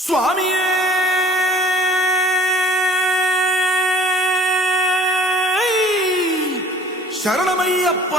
స్వామియే శరణమయ్యప్ప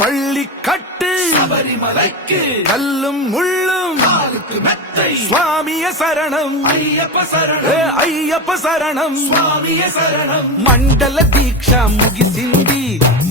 பள்ளிக்கட்டு சபரிமலைக்கு கல்லும் முள்ளும் காலுக்கு மெத்தை சுவாமிய சரணம் ஐயப்ப சரணம் అయ్యప్ప శరణం స్వామియ శరణం మండల దీక్ష ముగిసింది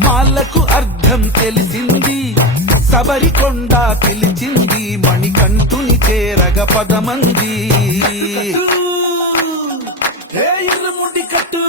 మాలకు అర్థం తెలిసింది శబరికొండ పిలిచింది మణికంఠుని చేరగ పదమంది ఇరుముడి కట్టు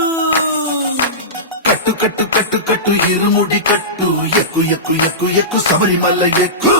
కట్టు కట్టు కట్టు కట్టు ఇరుముడి కట్టు ఎక్కు ఎక్కు ఎక్కు ఎక్కు శబరిమల ఎక్కు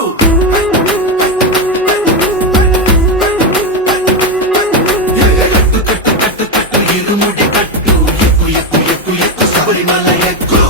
కట్టు కట్టు కట్టు కట్టు ఇరుముడి కట్టు ఎక్కు ఎక్కు ఎక్కు ఎక్కు శబరిమల ఎక్కు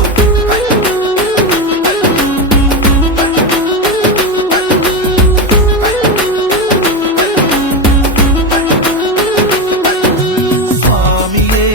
స్వామియే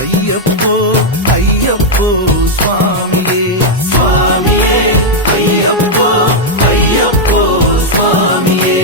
అయ్యప్పో అయ్యప్పో స్వామియే స్వామియే అయ్యప్పో అయ్యప్పో స్వామియే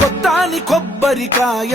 కొత్తాని కొబ్బరికాయ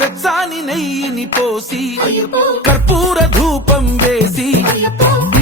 బెచ్చాని నెయ్యిని పోసి కర్పూర ధూపం వేసి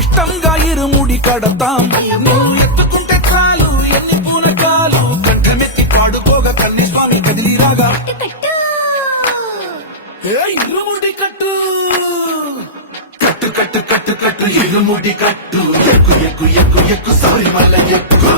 ఇష్టంగా ఇరుముడి కడతాం నువ్వు ఎత్తుకుంటే చాలు ఎన్ని పూనకాలు కంఠమెత్తి పాడుకోగా కల్లి స్వామి కదిలిరాగా ఇరుముడి కట్టు కట్టు కట్టు కట్టు కట్టు ఇరుముడి కట్టు ఎక్కు ఎక్కు ఎక్కు ఎక్కు శబరిమల ఎక్కు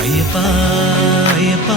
అయ్యప్ప అయ్యప్ప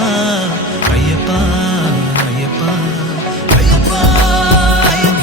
అయ్యప్ప అయ్యప్ప అయ్యప్ప అయ్యప్ప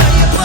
అయ్యప్ప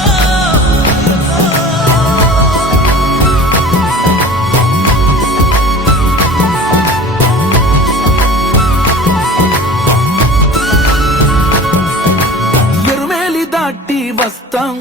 ఎరుమేలి దాటి వస్తాం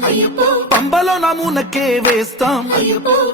పంబలో నమూనకే వేస్తాం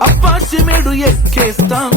అప్పాచిమేడు ఎక్కేస్తాం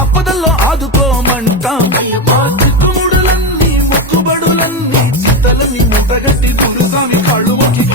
ఆపదల్లో ఆదుకోమంటాం మా చిక్కుముడులన్నీ మొక్కుబడులన్నీ చిత్తలన్నీ ముట్టగట్టి గురుస్వామి కాళ్ళు మొక్కి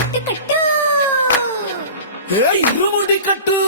ఇరుముడి కట్టు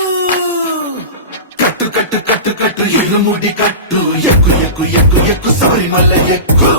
కట్టు కట్టు కట్టు కట్టు ఇరుముడి కట్టు ఎక్కు ఎక్కు ఎక్కు ఎక్కు శబరిమల ఎక్కు